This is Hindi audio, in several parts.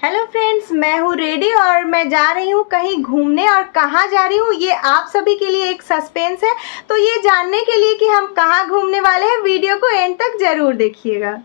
हेलो फ्रेंड्स, मैं हूँ रेडी और मैं जा रही हूँ कहीं घूमने। और कहाँ जा रही हूँ ये आप सभी के लिए एक सस्पेंस है। तो ये जानने के लिए कि हम कहाँ घूमने वाले हैं, वीडियो को एंड तक ज़रूर देखिएगा।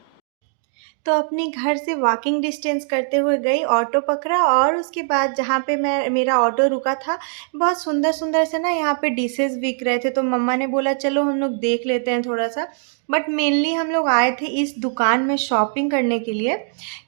तो अपने घर से वॉकिंग डिस्टेंस करते हुए गई, ऑटो पकड़ा और उसके बाद जहाँ पे मेरा ऑटो रुका था, बहुत सुंदर सुंदर से ना यहाँ पे डिशेस बिक रहे थे। तो मम्मा ने बोला चलो हम लोग देख लेते हैं थोड़ा सा। बट मेनली हम लोग आए थे इस दुकान में शॉपिंग करने के लिए,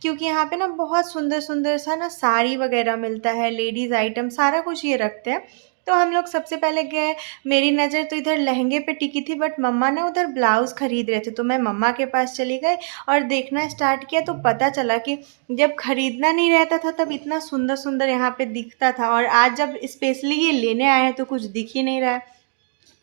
क्योंकि यहाँ पे ना बहुत सुंदर सुंदर सा ना साड़ी वगैरह मिलता है, लेडीज़ आइटम सारा कुछ ये रखते हैं। तो हम लोग सबसे पहले गए। मेरी नज़र तो इधर लहंगे पे टिकी थी, बट मम्मा ने उधर ब्लाउज़ खरीद रहे थे, तो मैं मम्मा के पास चली गई और देखना स्टार्ट किया। तो पता चला कि जब खरीदना नहीं रहता था तब इतना सुंदर सुंदर यहाँ पे दिखता था, और आज जब स्पेशली ये लेने आए हैं तो कुछ दिख ही नहीं रहा है,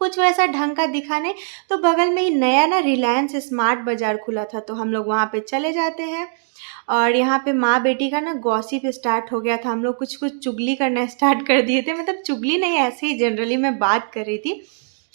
कुछ वैसा ढंग का दिखा नहीं। तो बगल में ही नया ना रिलायंस स्मार्ट बाज़ार खुला था, तो हम लोग वहाँ पे चले जाते हैं। और यहाँ पे माँ बेटी का ना गॉसिप स्टार्ट हो गया था, हम लोग कुछ कुछ चुगली करना स्टार्ट कर दिए थे, मतलब चुगली नहीं, ऐसे ही जनरली मैं बात कर रही थी।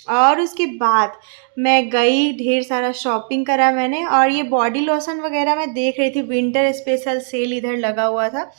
और उसके बाद मैं गई, ढेर सारा शॉपिंग करा मैंने। और ये बॉडी लोशन वगैरह मैं देख रही थी, विंटर स्पेशल सेल इधर लगा हुआ था।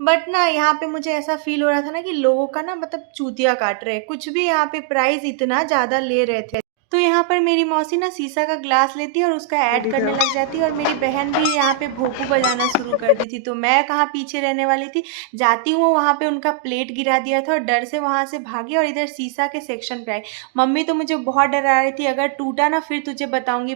बट ना यहाँ पे मुझे ऐसा फील हो रहा था ना कि लोगों का ना मतलब चूतिया काट रहे हैं, कुछ भी यहाँ पे प्राइस इतना ज़्यादा ले रहे थे। तो यहाँ पर मेरी मौसी ना शीशा का ग्लास लेती है और उसका ऐड करने लग जाती है, और मेरी बहन भी यहाँ पे भोंपू बजाना शुरू कर दी थी। तो मैं कहाँ पीछे रहने वाली थी, जाती हूँ वहाँ पे उनका प्लेट गिरा दिया था और डर से वहाँ से भागी और इधर शीशा के सेक्शन पे आई। मम्मी तो मुझे बहुत डरा रही थी, अगर टूटा ना फिर तुझे बताऊंगी।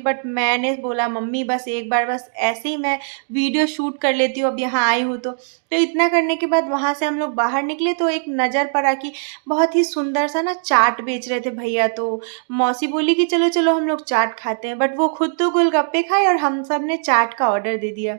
बट मैंने बोला मम्मी बस एक बार, बस ऐसे ही मैं वीडियो शूट कर लेती हूँ, अब यहाँ आई हूँ तो इतना करने के बाद वहाँ से हम लोग बाहर निकले तो एक नज़र पड़ा कि बहुत ही सुंदर सा ना चाट बेच रहे थे भैया। तो मौसी बोली कि चलो चलो हम लोग चाट खाते हैं, बट वो खुद तो गोलगप्पे खाए और हम सब ने चाट का ऑर्डर दे दिया।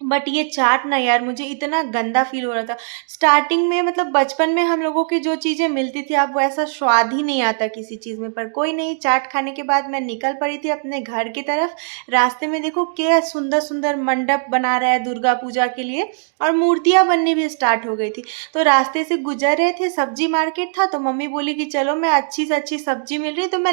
बट ये चाट ना यार, मुझे इतना गंदा फील हो रहा था स्टार्टिंग में। मतलब बचपन में हम लोगों की जो चीज़ें मिलती थी, अब वैसा स्वाद ही नहीं आता किसी चीज़ में। पर कोई नहीं, चाट खाने के बाद मैं निकल पड़ी थी अपने घर की तरफ। रास्ते में देखो क्या सुंदर सुंदर मंडप बना रहा है दुर्गा पूजा के लिए, और मूर्तियाँ बननी भी स्टार्ट हो गई थी। तो रास्ते से गुजर रहे थे, सब्जी मार्केट था, तो मम्मी बोली कि चलो मैं अच्छी से अच्छी सब्जी मिल रही तो मैं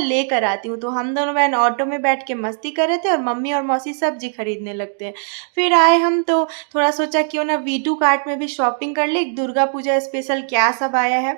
लेकर आती हूँ। तो हम दोनों बहन ऑटो में बैठ के मस्ती कर रहे थे और मम्मी और मौसी सब्जी खरीदने लगते हैं। फिर आए हम तो थोड़ा सोचा क्यों ना वी2 कार्ट में भी शॉपिंग कर ले, दुर्गा पूजा स्पेशल क्या सब आया है।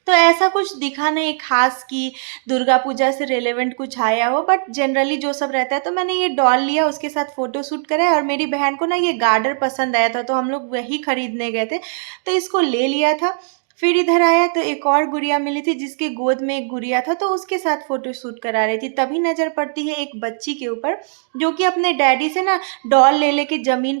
तो ऐसा कुछ दिखा नहीं खास कि दुर्गा पूजा से रिलेवेंट कुछ आया हो, बट जनरली जो सब रहता है। तो मैंने ये डॉल लिया, उसके साथ फ़ोटो शूट करा, और मेरी बहन को ना ये गार्डर पसंद आया था तो हम लोग वही खरीदने गए थे, तो इसको ले लिया था। फिर इधर आया तो एक और गुड़िया मिली थी जिसके गोद में एक गुड़िया था, तो उसके साथ फ़ोटो शूट करा रही थी। तभी नज़र पड़ती है एक बच्ची के ऊपर, जो कि अपने डैडी से ना डॉल ले लेके ज़मीन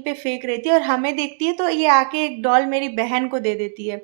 पे फेंक रही थी, और हमें देखती है तो ये आके एक डॉल मेरी बहन को दे देती है।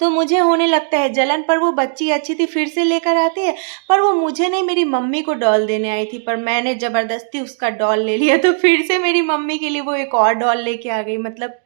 तो मुझे होने लगता है जलन, पर वो बच्ची अच्छी थी फिर से लेकर आती है। पर वो मुझे नहीं, मेरी मम्मी को डॉल देने आई थी, पर मैंने ज़बरदस्ती उसका डॉल ले लिया, तो फिर से मेरी मम्मी के लिए वो एक और डॉल लेके आ गई। मतलब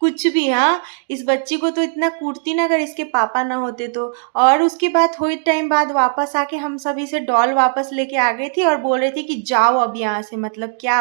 कुछ भी। हाँ, इस बच्ची को तो इतना कूटती ना अगर इसके पापा ना होते तो। और उसके बाद थोड़ी टाइम बाद वापस आके हम सभी से डॉल वापस लेके आ गई थी और बोल रही थी कि जाओ अब यहाँ से, मतलब क्या।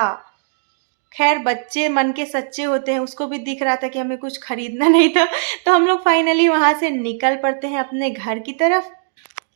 खैर बच्चे मन के सच्चे होते हैं, उसको भी दिख रहा था कि हमें कुछ खरीदना नहीं था। तो हम लोग फाइनली वहाँ से निकल पड़ते हैं अपने घर की तरफ।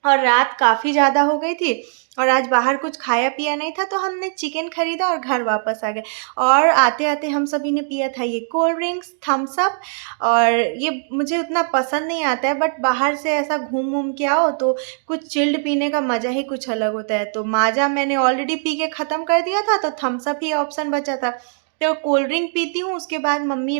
और रात काफ़ी ज़्यादा हो गई थी और आज बाहर कुछ खाया पिया नहीं था, तो हमने चिकन खरीदा और घर वापस आ गए। और आते आते हम सभी ने पिया था ये कोल्ड ड्रिंक्स, थम्स अप। और ये मुझे उतना पसंद नहीं आता है, बट बाहर से ऐसा घूम घूम के आओ तो कुछ चिल्ड पीने का मज़ा ही कुछ अलग होता है। तो माजा मैंने ऑलरेडी पी के ख़त्म कर दिया था, तो थम्स अप ही ऑप्शन बचा था। तो कोल्ड ड्रिंक पीती हूँ, उसके बाद मम्मी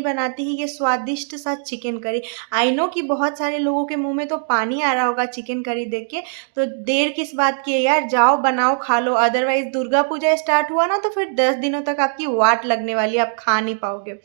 बनाती है ये स्वादिष्ट सा चिकन करी। आई नो कि बहुत सारे लोगों के मुंह में तो पानी आ रहा होगा चिकन करी देख के। तो देर किस बात की है यार, जाओ बनाओ खा लो, अदरवाइज दुर्गा पूजा स्टार्ट हुआ ना तो फिर 10 दिनों तक आपकी वाट लगने वाली है, आप खा नहीं पाओगे।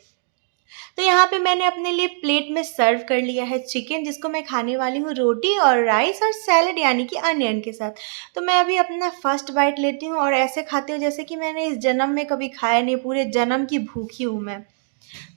तो यहाँ पे मैंने अपने लिए प्लेट में सर्व कर लिया है चिकन, जिसको मैं खाने वाली हूँ रोटी और राइस और सैलड यानी कि अनियन के साथ। तो मैं अभी अपना फर्स्ट बाइट लेती हूँ और ऐसे खाती हूँ जैसे कि मैंने इस जन्म में कभी खाया नहीं, पूरे जन्म की भूखी हूँ मैं।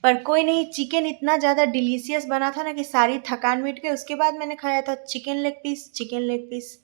पर कोई नहीं, चिकन इतना ज़्यादा डिलीशियस बना था ना कि सारी थकान मिट गई। उसके बाद मैंने खाया था chicken leg piece, chicken leg piece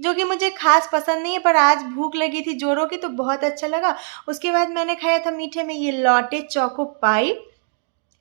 जो कि मुझे खास पसंद नहीं है, पर आज भूख लगी थी जोरों की तो बहुत अच्छा लगा। उसके बाद मैंने खाया था मीठे में ये लॉटे चोको पाई,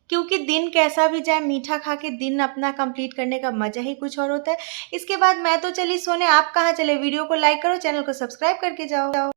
क्योंकि दिन कैसा भी जाए मीठा खा के दिन अपना कंप्लीट करने का मज़ा ही कुछ और होता है। इसके बाद मैं तो चली सोने, आप कहाँ चले? वीडियो को लाइक करो, चैनल को सब्सक्राइब करके जाओ।